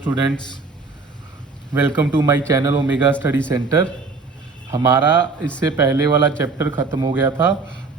Students, welcome to my channel Omega Study Centre. हमारा इससे पहले वाला चैप्टर ख़त्म हो गया था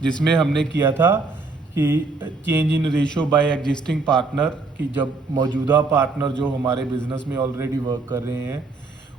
जिसमें हमने किया था कि change in ratio by existing partner, कि जब मौजूदा पार्टनर जो हमारे बिजनेस में ऑलरेडी वर्क कर रहे हैं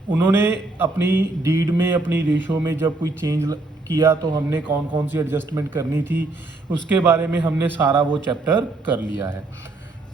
उन्होंने अपनी डीड में, अपनी रेशो में जब कोई चेंज किया तो हमने कौन कौन सी एडजस्टमेंट करनी थी उसके बारे में हमने सारा वो चैप्टर कर लिया है।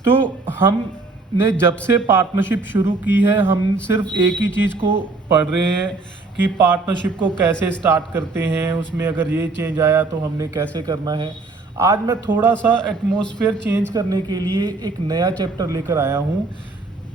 तो हमने जब से पार्टनरशिप शुरू की है हम सिर्फ एक ही चीज़ को पढ़ रहे हैं कि पार्टनरशिप को कैसे स्टार्ट करते हैं, उसमें अगर ये चेंज आया तो हमने कैसे करना है। आज मैं थोड़ा सा एटमॉस्फेयर चेंज करने के लिए एक नया चैप्टर लेकर आया हूँ,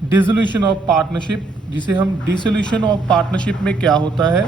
डिसोल्यूशन ऑफ पार्टनरशिप, जिसे हम डिसोल्यूशन ऑफ पार्टनरशिप में क्या होता है।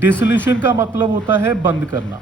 डिसोल्यूशन का मतलब होता है बंद करना।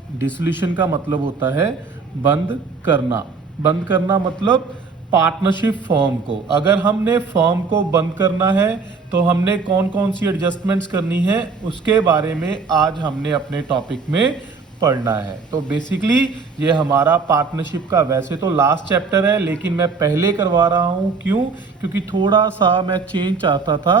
डिसोल्यूशन का मतलब होता है बंद करना। बंद करना मतलब पार्टनरशिप फॉर्म को, अगर हमने फॉर्म को बंद करना है तो हमने कौन कौन सी एडजस्टमेंट्स करनी है उसके बारे में आज हमने अपने टॉपिक में पढ़ना है। तो बेसिकली ये हमारा पार्टनरशिप का वैसे तो लास्ट चैप्टर है, लेकिन मैं पहले करवा रहा हूँ। क्यों? क्योंकि थोड़ा सा मैं चेंज चाहता था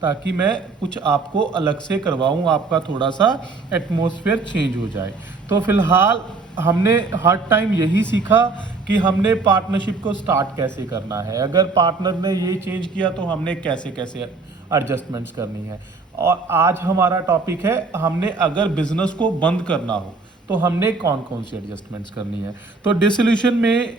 ताकि मैं कुछ आपको अलग से करवाऊँ, आपका थोड़ा सा एटमॉस्फेयर चेंज हो जाए। तो फिलहाल हमने हर टाइम यही सीखा कि हमने पार्टनरशिप को स्टार्ट कैसे करना है, अगर पार्टनर ने ये चेंज किया तो हमने कैसे कैसे एडजस्टमेंट्स करनी है। और आज हमारा टॉपिक है, हमने अगर बिजनेस को बंद करना हो तो हमने कौन कौन सी एडजस्टमेंट्स करनी है। तो डिसोल्यूशन में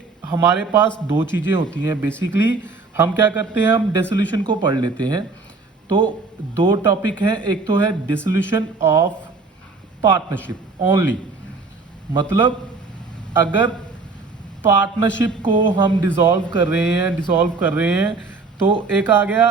हमारे पास दो चीज़ें होती हैं। बेसिकली हम क्या करते हैं, हम डिसोल्यूशन को पढ़ लेते हैं। तो दो टॉपिक हैं, एक तो है डिसोल्यूशन ऑफ पार्टनरशिप ओनली, मतलब अगर पार्टनरशिप को हम डिसॉल्व कर रहे हैं तो एक आ गया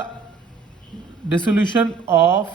डिसोल्यूशन ऑफ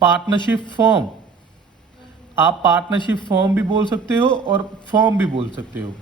पार्टनरशिप फॉर्म। आप पार्टनरशिप फॉर्म भी बोल सकते हो और फॉर्म भी बोल सकते हो।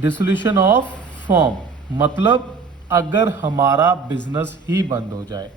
डिसोल्यूशन ऑफ फॉर्म मतलब अगर हमारा बिजनेस ही बंद हो जाए,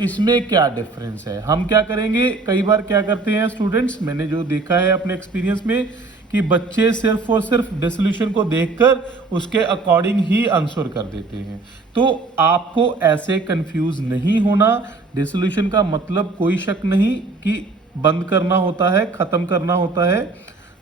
इसमें क्या डिफरेंस है। हम क्या करेंगे, कई बार क्या करते हैं स्टूडेंट्स, मैंने जो देखा है अपने एक्सपीरियंस में कि बच्चे सिर्फ और सिर्फ डिसोल्यूशन को देखकर उसके अकॉर्डिंग ही आंसर कर देते हैं। तो आपको ऐसे कंफ्यूज नहीं होना। डिसोल्यूशन का मतलब कोई शक नहीं कि बंद करना होता है, खत्म करना होता है।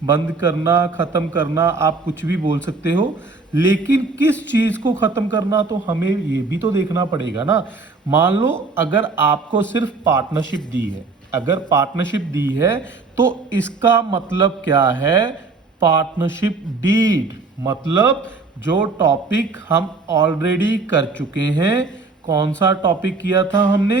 बंद करना, खत्म करना, आप कुछ भी बोल सकते हो, लेकिन किस चीज को खत्म करना तो हमें ये भी तो देखना पड़ेगा ना। मान लो अगर आपको सिर्फ पार्टनरशिप दी है, अगर पार्टनरशिप दी है तो इसका मतलब क्या है, पार्टनरशिप डीड, मतलब जो टॉपिक हम ऑलरेडी कर चुके हैं। कौन सा टॉपिक किया था हमने,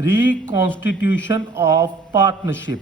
reconstitution of partnership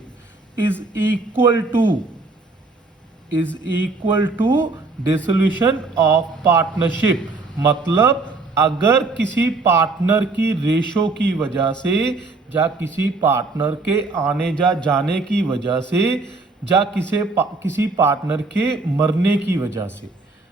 is equal to dissolution of partnership. मतलब अगर किसी पार्टनर की रेशो की वजह से, या किसी पार्टनर के आने जा जाने की वजह से, या किसी पार्टनर के मरने की वजह से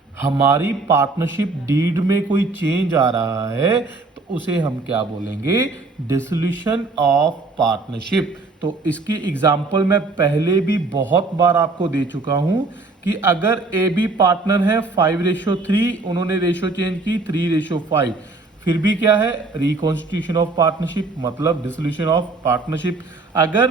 हमारी पार्टनरशिप डीड में कोई चेंज आ रहा है तो उसे हम क्या बोलेंगे, डिसोल्यूशन ऑफ पार्टनरशिप। तो इसकी एग्जांपल मैं पहले भी बहुत बार आपको दे चुका हूं कि अगर ए बी पार्टनर है 5:3, उन्होंने रेशो चेंज की 3:5, फिर भी क्या है, रिकॉन्स्टिट्यूशन ऑफ पार्टनरशिप, मतलब डिसोल्यूशन ऑफ पार्टनरशिप। अगर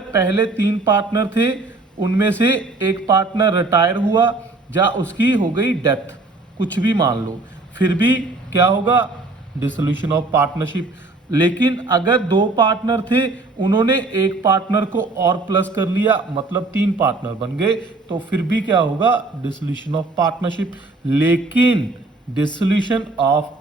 पहले 3 पार्टनर थे, उनमें से एक पार्टनर रिटायर हुआ या उसकी हो गई डेथ, कुछ भी मान लो, फिर भी क्या होगा, डिसोल्यूशन ऑफ पार्टनरशिप। लेकिन अगर 2 पार्टनर थे, उन्होंने एक पार्टनर को और प्लस कर लिया, मतलब 3 पार्टनर बन गए, तो फिर भी क्या होगा, डिसोल्यूशन ऑफ पार्टनरशिप। लेकिन डिसोल्यूशन ऑफ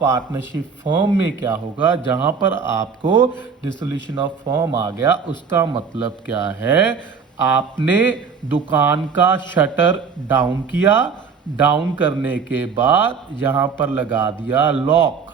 पार्टनरशिप फॉर्म में क्या होगा, जहां पर आपको डिसोल्यूशन ऑफ फॉर्म आ गया, उसका मतलब क्या है, आपने दुकान का शटर डाउन किया, डाउन करने के बाद यहां पर लगा दिया लॉक,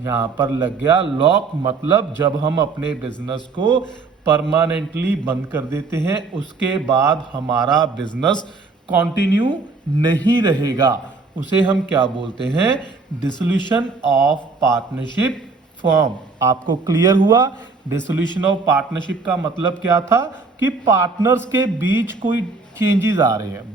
यहां पर लग गया लॉक। मतलब जब हम अपने बिजनेस को परमानेंटली बंद कर देते हैं उसके बाद हमारा बिजनेस कंटिन्यू नहीं रहेगा, उसे हम क्या बोलते हैं, डिसोल्यूशन ऑफ पार्टनरशिप फॉर्म। आपको क्लियर हुआ? डिसोल्यूशन ऑफ पार्टनरशिप का मतलब क्या था कि पार्टनर्स के बीच कोई चेंजेस आ रहे हैं,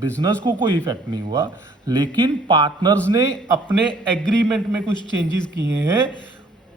बिजनेस को कोई इफेक्ट नहीं हुआ, लेकिन पार्टनर्स ने अपने एग्रीमेंट में कुछ चेंजेस किए हैं,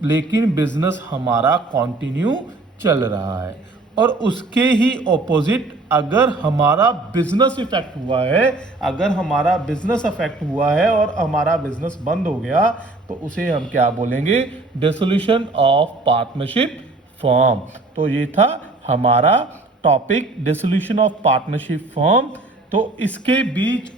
लेकिन बिजनेस हमारा कंटिन्यू चल रहा है। और उसके ही ऑपोजिट अगर हमारा बिजनेस इफेक्ट हुआ है, अगर हमारा बिजनेस अफेक्ट हुआ है और हमारा बिजनेस बंद हो गया, तो उसे हम क्या बोलेंगे? Dissolution of partnership firm. तो ये था हमारा topic, dissolution of partnership firm. तो इसके बीच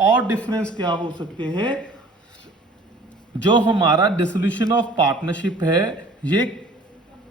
और डिफरेंस क्या हो सकते हैं? जो हमारा डिसोल्यूशन ऑफ पार्टनरशिप है ये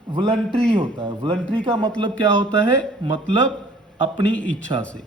वॉलंटरी होता है। वॉलंटरी का मतलब क्या होता है? मतलब अपनी इच्छा से,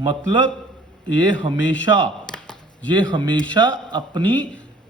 मतलब ये हमेशा अपनी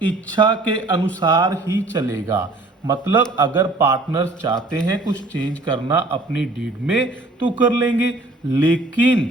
इच्छा के अनुसार ही चलेगा। मतलब अगर पार्टनर्स चाहते हैं कुछ चेंज करना अपनी डीड में तो कर लेंगे, लेकिन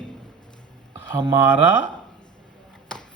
हमारा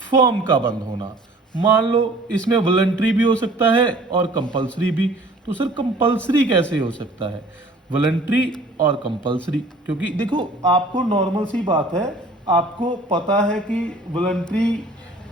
फर्म का बंद होना, मान लो इसमें वॉलंटरी भी हो सकता है और कंपलसरी भी। तो सर कंपलसरी कैसे हो सकता है? वॉलंटरी और कंपलसरी, क्योंकि देखो आपको नॉर्मल सी बात है, आपको पता है कि वॉलंटरी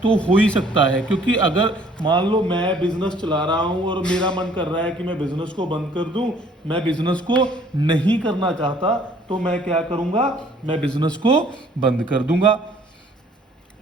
तो हो ही सकता है, क्योंकि अगर मान लो मैं बिजनेस चला रहा हूं और मेरा मन कर रहा है कि मैं बिजनेस को बंद कर दूं, मैं बिजनेस को नहीं करना चाहता, तो मैं क्या करूंगा? मैं बिजनेस को बंद कर दूंगा।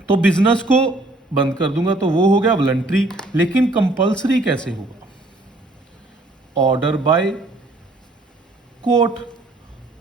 तो बिजनेस को बंद कर दूंगा तो वो हो गया वॉलंटरी। लेकिन कंपलसरी कैसे होगा? Order by court.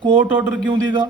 Court order क्यों देगा?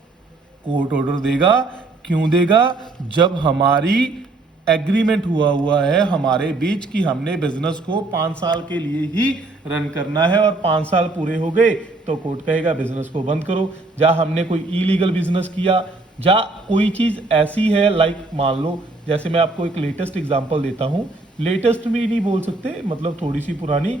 कोर्ट ऑर्डर देगा, क्यों देगा? जब हमारी एग्रीमेंट हुआ है हमारे बीच कि हमने बिजनेस को 5 साल के लिए ही रन करना है और 5 साल पूरे हो गए तो कोर्ट कहेगा बिजनेस को बंद करो। या हमने कोई इलीगल बिजनेस किया, या कोई चीज ऐसी है लाइक मान लो, जैसे मैं आपको एक लेटेस्ट एग्जांपल देता हूं, लेटेस्ट भी नहीं बोल सकते, मतलब थोड़ी सी पुरानी,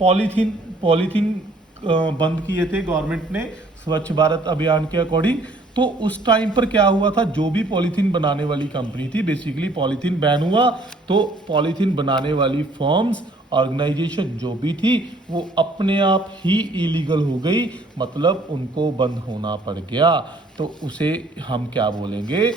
पॉलीथीन बंद किए थे गवर्नमेंट ने स्वच्छ भारत अभियान के अकॉर्डिंग। तो उस टाइम पर क्या हुआ था? जो भी पॉलीथीन बनाने वाली कंपनी थी, बेसिकली पॉलीथीन बैन हुआ, तो पॉलीथीन बनाने वाली फर्म्स, ऑर्गेनाइजेशन जो भी थी, वो अपने आप ही इलीगल हो गई, मतलब उनको बंद होना पड़ गया। तो उसे हम क्या बोलेंगे?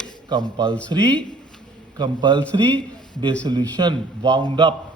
Compulsory dissolution, wound up.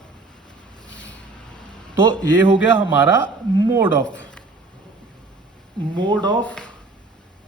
तो ये हो गया हमारा मोड ऑफ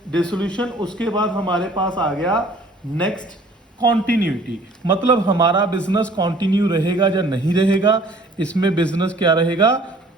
डिसोल्यूशन। उसके बाद हमारे पास आ गया नेक्स्ट कॉन्टिन्यूटी, मतलब हमारा बिजनेस कॉन्टिन्यू रहेगा या नहीं रहेगा। इसमें बिजनेस क्या रहेगा?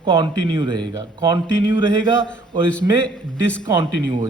कॉन्टिन्यू रहेगा और इसमें डिसकॉन्टिन्यू हो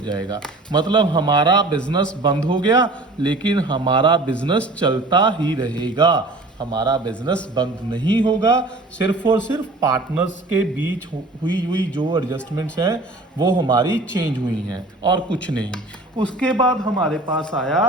जाएगा। मतलब हमारा बिजनेस बंद हो गया लेकिन हमारा बिजनेस चलता ही रहेगा, हमारा बिजनेस बंद नहीं होगा। सिर्फ और सिर्फ पार्टनर्स के बीच हुई जो एडजस्टमेंट्स हैं वो हमारी चेंज हुई हैं और कुछ नहीं। उसके बाद हमारे पास आया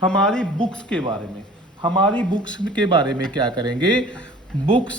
हमारी बुक्स के बारे में। हमारी बुक्स के बारे में क्या करेंगे? बुक्स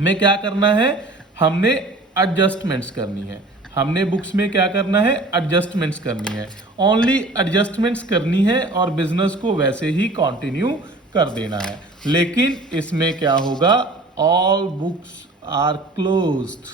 में क्या करना है? हमने एडजस्टमेंट्स करनी है। हमने बुक्स में क्या करना है? एडजस्टमेंट्स करनी है, ओनली एडजस्टमेंट्स करनी है और बिजनेस को वैसे ही कंटिन्यू कर देना है। लेकिन इसमें क्या होगा? All books are closed.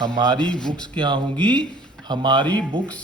हमारी बुक्स क्या होंगी? हमारी बुक्स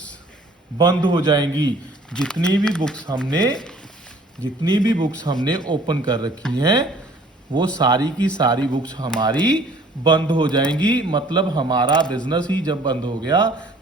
बंद हो जाएंगी। जितनी भी बुक्स हमने ओपन कर रखी हैं वो सारी की सारी बुक्स हमारी बंद हो जाएंगी। मतलब हमारा बिजनेस ही जब बंद हो गया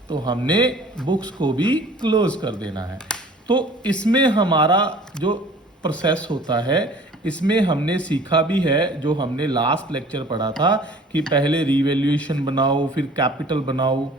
तो हमने बुक्स को भी क्लोज कर देना है। तो इसमें हमारा जो प्रोसेस होता है, इसमें हमने सीखा भी है, जो हमने लास्ट लेक्चर पढ़ा था कि पहले रिवैल्यूएशन बनाओ, फिर कैपिटल बनाओ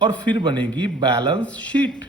और फिर बनेगी बैलेंस शीट।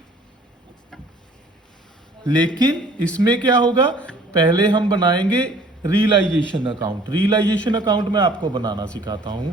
लेकिन इसमें क्या होगा? पहले हम बनाएंगे रियलाइजेशन अकाउंट। रियलाइजेशन अकाउंट मैं आपको बनाना सिखाता हूं।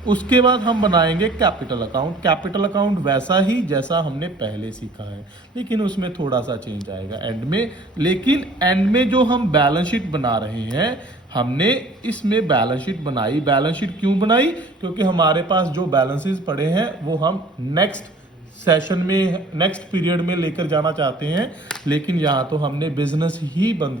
उसके बाद हम बनाएंगे कैपिटल अकाउंट। कैपिटल अकाउंट वैसा ही जैसा हमने पहले सीखा है, लेकिन उसमें थोड़ा सा चेंज आएगा एंड में। लेकिन एंड में जो हम बैलेंस शीट बना रहे हैं, हमने इसमें बैलेंस शीट बनाई। बैलेंस शीट क्यों बनाई? क्योंकि हमारे पास जो बैलेंसेस पड़े हैं वो हम नेक्स्ट सेशन में, नेक्स्ट पीरियड में लेकर जाना चाहते हैं, लेकिन यहाँ तो हमने बिजनेस ही बंद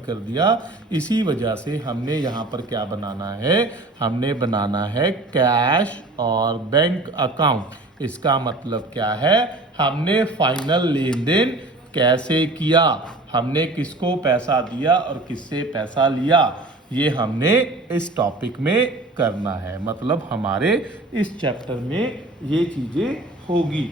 कर दिया। इसी वजह से हमने यहाँ पर क्या बनाना है? हमने बनाना है कैश और बैंक अकाउंट। इसका मतलब क्या है, हमने फाइनल लेन देन कैसे किया, हमने किसको पैसा दिया और किससे पैसा लिया, ये हमने इस टॉपिक में करना है। मतलब हमारे इस चैप्टर में ये चीजें होगी।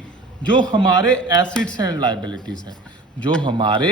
जो हमारे एसेट्स एंड लायबिलिटीज हैं, जो हमारे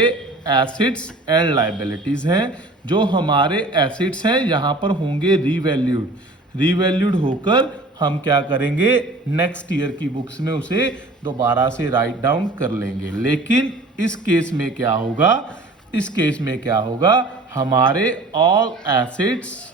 एसेट्स एंड लायबिलिटीज हैं, जो हमारे एसेट्स हैं यहाँ पर होंगे रीवैल्यूड होकर हम क्या करेंगे, नेक्स्ट ईयर की बुक्स में उसे दोबारा से राइट डाउन कर लेंगे। लेकिन इस केस में क्या होगा, इस केस में क्या होगा, हमारे ऑल एसेट्स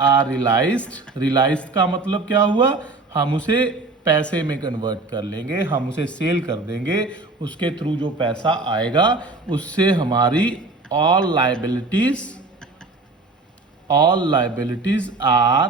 आर रियलाइज्ड का मतलब क्या हुआ, हम उसे पैसे में कन्वर्ट कर लेंगे, हम उसे सेल कर देंगे, उसके थ्रू जो पैसा आएगा उससे हमारी all liabilities are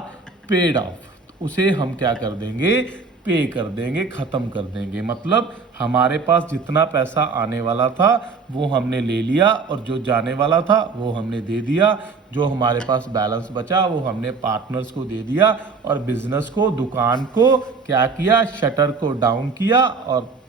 paid off, उसे हम क्या कर देंगे, पे कर देंगे, खत्म कर देंगे। मतलब हमारे पास जितना पैसा आने वाला था वो हमने ले लिया और जो जाने वाला था वो हमने दे दिया, जो हमारे पास बैलेंस बचा वो हमने पार्टनर्स को दे दिया और बिजनेस को, दुकान को क्या किया, शटर को डाउन किया और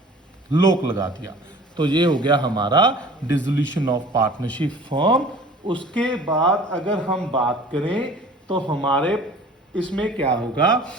लॉक लगा दिया। तो ये हो गया हमारा डिसोल्यूशन ऑफ पार्टनरशिप फर्म। उसके बाद अगर हम बात करें तो हमारे इसमें क्या होगा,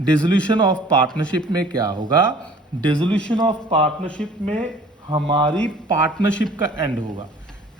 डिसोल्यूशन ऑफ पार्टनरशिप में क्या होगा, डिसोल्यूशन ऑफ पार्टनरशिप में हमारी पार्टनरशिप का एंड होगा,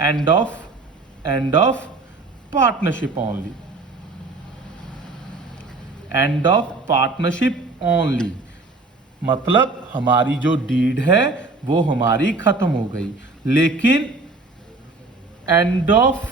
end of partnership only, end of partnership only. मतलब हमारी जो डीड है वो हमारी खत्म हो गई, लेकिन एंड ऑफ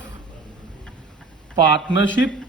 पार्टनरशिप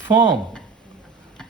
फर्म,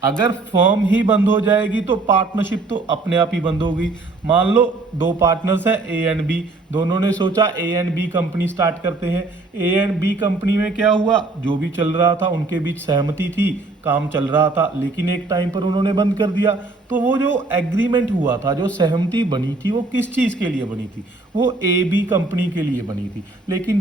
अगर फर्म ही बंद हो जाएगी तो पार्टनरशिप तो अपने आप ही बंद होगी। मान लो दो पार्टनर्स हैं ए एंड बी, दोनों ने सोचा A and B company start करते हैं। ए एंड बी कंपनी में क्या हुआ, जो भी चल रहा था उनके बीच सहमति थी, काम चल रहा था, लेकिन एक टाइम पर उन्होंने बंद कर दिया। तो वो जो एग्रीमेंट हुआ था, जो सहमति बनी थी, वो किस चीज के लिए बनी थी, वो ए बी कंपनी के लिए बनी थी। लेकिन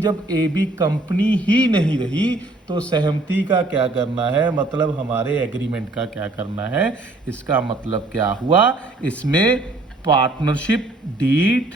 जब ए बी कंपनी ही नहीं रही तो सहमति का क्या करना है, मतलब हमारे एग्रीमेंट का क्या करना है। इसका मतलब क्या हुआ, इसमें पार्टनरशिप डीड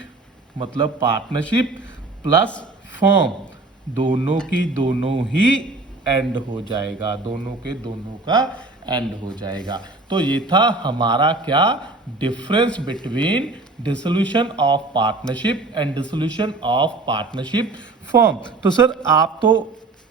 मतलब पार्टनरशिप प्लस फर्म दोनों की दोनों ही एंड हो जाएगा, दोनों के दोनों का एंड हो जाएगा। तो ये था हमारा क्या, difference between dissolution of partnership and dissolution of partnership firm. तो सर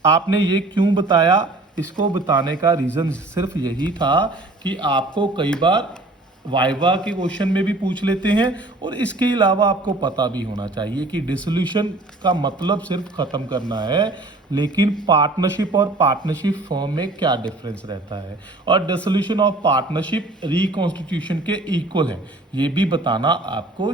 आपने ये क्यों बताया, इसको बताने का रीजन सिर्फ यही था कि आपको कई बार वाइवा के क्वेश्चन में भी पूछ लेते हैं और इसके अलावा आपको पता भी होना चाहिए कि डिसोल्यूशन का मतलब सिर्फ खत्म करना है, लेकिन पार्टनरशिप और पार्टनरशिप फर्म में क्या डिफरेंस रहता है, और डिसोल्यूशन ऑफ पार्टनरशिप रिकॉन्स्टिट्यूशन के इक्वल है, ये भी बताना आपको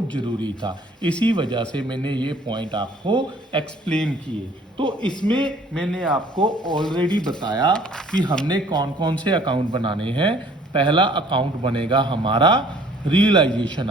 जरूरी था। इसी वजह से मैंने ये पॉइंट आपको एक्सप्लेन किए। तो इसमें मैंने आपको ऑलरेडी बताया कि हमने कौन कौन से अकाउंट बनाने हैं। पहला अकाउंट बनेगा हमारा realization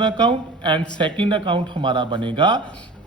account and second account हमारा बनेगा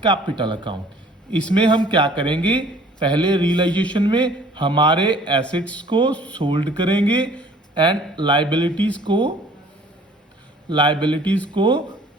कैपिटल अकाउंट। इसमें हम क्या करेंगे, पहले रियलाइजेशन में हमारे एसेट्स को सोल्ड करेंगे एंड लायबिलिटीज को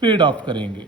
पेड ऑफ करेंगे,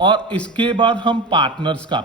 और इसके बाद हम पार्टनर्स का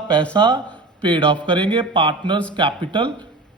पैसा पेड ऑफ करेंगे, partners capital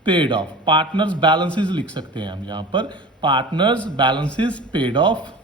paid of, partners balances लिख सकते हैं हम यहां पर, partners balances paid of.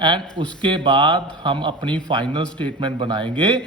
And उसके बाद हम अपनी फाइनल स्टेटमेंट बनाएंगे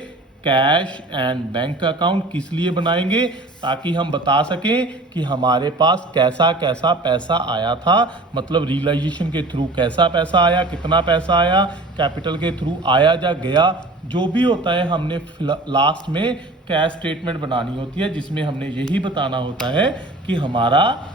कैश एंड बैंक अकाउंट। किस लिए बनाएंगे, ताकि हम बता सकें कि हमारे पास कैसा कैसा पैसा आया था, मतलब रियलाइजेशन के थ्रू कैसा पैसा आया, कितना पैसा आया, कैपिटल के थ्रू आया या गया, जो भी होता है हमने लास्ट में कैश स्टेटमेंट बनानी होती है, जिसमें हमने यही बताना होता है कि हमारा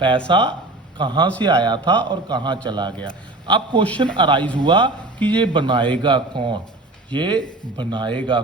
पैसा कहाँ से आया था और कहाँ चला गया। अब क्वेश्चन अराइज हुआ कि ये बनाएगा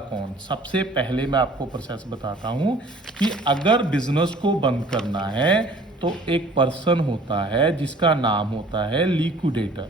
कौन। सबसे पहले मैं आपको प्रोसेस बताता हूं कि अगर बिजनेस को बंद करना है तो एक पर्सन होता है जिसका नाम होता है लिक्विडेटर।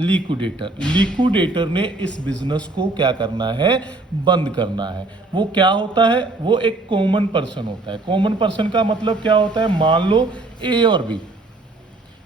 लिक्विडेटर ने इस बिजनेस को क्या करना है, बंद करना है। वो क्या होता है, वो एक कॉमन पर्सन होता है। कॉमन पर्सन का मतलब क्या होता है, मान लो ए और बी।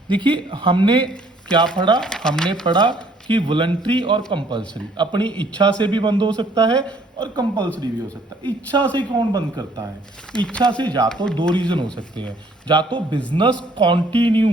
देखिए हमने क्या पढ़ा, हमने पढ़ा कि वॉलंटरी और कंपलसरी, अपनी इच्छा से भी बंद हो सकता है और कंपलसरी भी हो सकता है। इच्छा से कौन बंद करता है, इच्छा से या तो दो रीजन हो सकते हैं, या तो बिजनेस कॉन्टिन्यू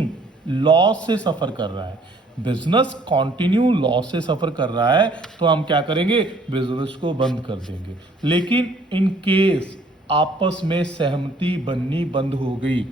लॉस से सफर कर रहा है, बिजनेस कॉन्टिन्यू लॉस से सफर कर रहा है तो हम क्या करेंगे, बिजनेस को बंद कर देंगे। लेकिन इन केस आपस में सहमति बननी बंद हो गई,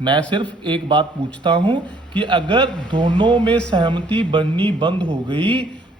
मैं सिर्फ एक बात पूछता हूं कि अगर दोनों में सहमति बननी बंद हो गई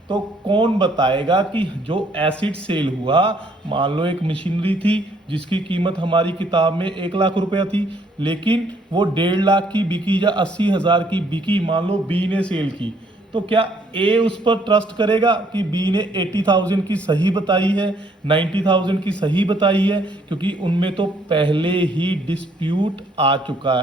तो कौन बताएगा कि जो एसिड सेल हुआ, मान लो एक मशीनरी थी जिसकी कीमत हमारी किताब में 1 लाख रुपया थी, लेकिन वो 1.5 लाख की बिकी या 80,000 की बिकी, मान लो बी ने सेल की, तो क्या ए उस पर ट्रस्ट करेगा कि बी ने 80,000 की सही बताई है, 90,000 की सही बताई है? क्योंकि उनमें तो पहले ही डिस्प्यूट आ चुका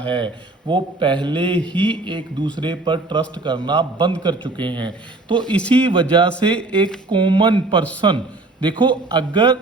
है, वो पहले ही एक दूसरे पर ट्रस्ट करना बंद कर चुके हैं। तो इसी वजह से एक कॉमन पर्सन, देखो अगर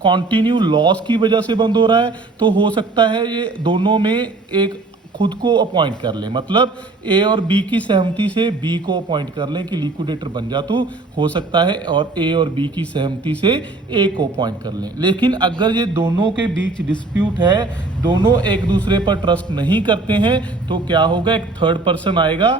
कॉन्टिन्यू लॉस की वजह से बंद हो रहा है तो हो सकता है ये दोनों में एक खुद को अपॉइंट कर ले, मतलब ए और बी की सहमति से बी को अपॉइंट कर ले कि लिक्विडेटर बन जा तू, हो सकता है, और ए और बी की सहमति से ए को अपॉइंट कर ले। लेकिन अगर ये दोनों के बीच डिस्प्यूट है, दोनों एक दूसरे पर ट्रस्ट नहीं करते हैं, तो क्या होगा, एक थर्ड पर्सन आएगा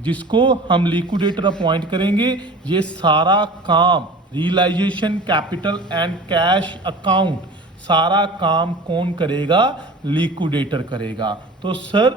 जिसको हम लिक्विडेटर अपॉइंट करेंगे। ये सारा काम realization, capital and cash account, सारा काम कौन करेगा, लिक्विडेटर करेगा। तो सर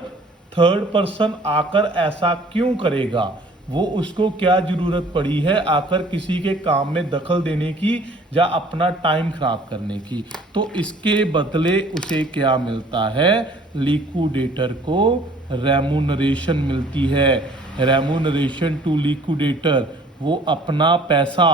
थर्ड पर्सन आकर ऐसा क्यों करेगा, वो उसको क्या जरूरत पड़ी है आकर किसी के काम में दखल देने की या अपना टाइम खराब करने की? तो इसके बदले उसे क्या मिलता है, लिक्विडेटर को रेमुनरेशन मिलती है। रेमुनरेशन टू लिक्विडेटर, वो अपना पैसा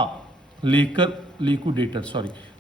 लेकर,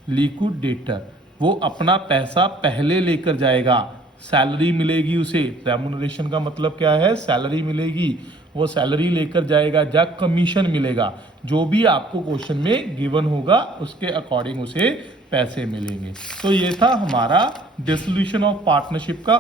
लिक्विडेटर वो अपना पैसा पहले लेकर जाएगा, सैलरी मिलेगी उसे। रेमुनरेशन का मतलब क्या है, सैलरी मिलेगी, वो सैलरी लेकर जाएगा या कमीशन मिलेगा, जो भी आपको क्वेश्चन में गिवन होगा उसके अकॉर्डिंग उसे पैसे मिलेंगे। तो ये था हमारा डिसोल्यूशन ऑफ पार्टनरशिप का,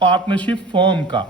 पार्टनरशिप फॉर्म का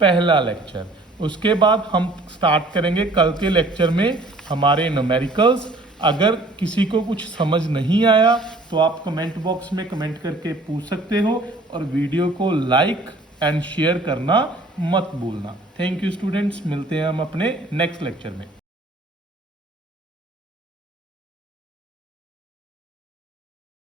पहला लेक्चर। उसके बाद हम स्टार्ट करेंगे कल के लेक्चर में हमारे न्यूमेरिकल्स। अगर किसी को कुछ समझ नहीं आया तो आप कमेंट बॉक्स में कमेंट करके पूछ सकते हो, और वीडियो को लाइक एंड शेयर करना मत भूलना। थैंक यू स्टूडेंट्स, मिलते हैं हम अपने नेक्स्ट लेक्चर में।